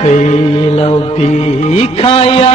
फैलाव बिखाया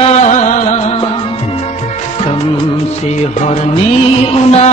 खोमसि हरनि उना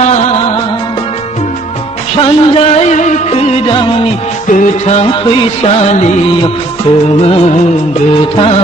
सानजायो खोदांनि गोथां फैसालियाव गोमो गोथां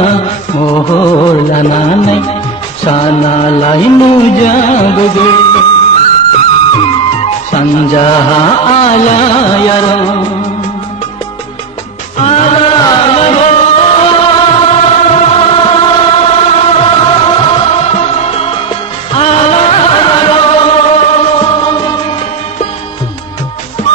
महर लानानै सानालाय नुजाबोगोन सानजाहा आलायारन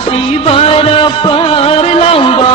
si bara parlangba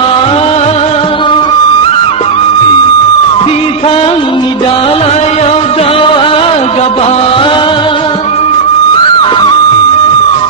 bifangni dalayaw gaba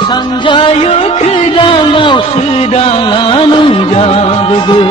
sanjayo kedalaw sedang jago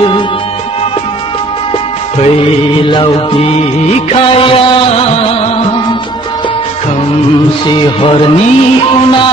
failaw bikaya khamsi horni una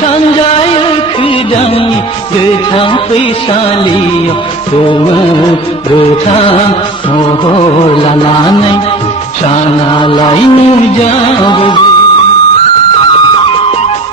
सानजायो खोदांनि गोथां फैसालियाव गोमो गोथां महर लानानै सानालाय नुजाबोगोन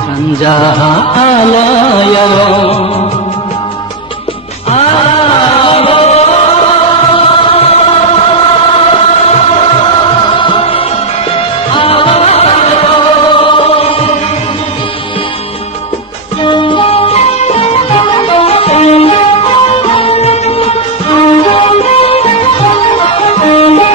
सानजाहा आलायारन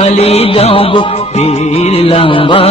hali daw birlangba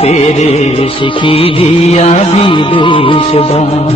pere sikhi dia bidesh ban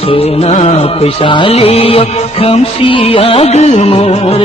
sona paisa liya khamsi agmor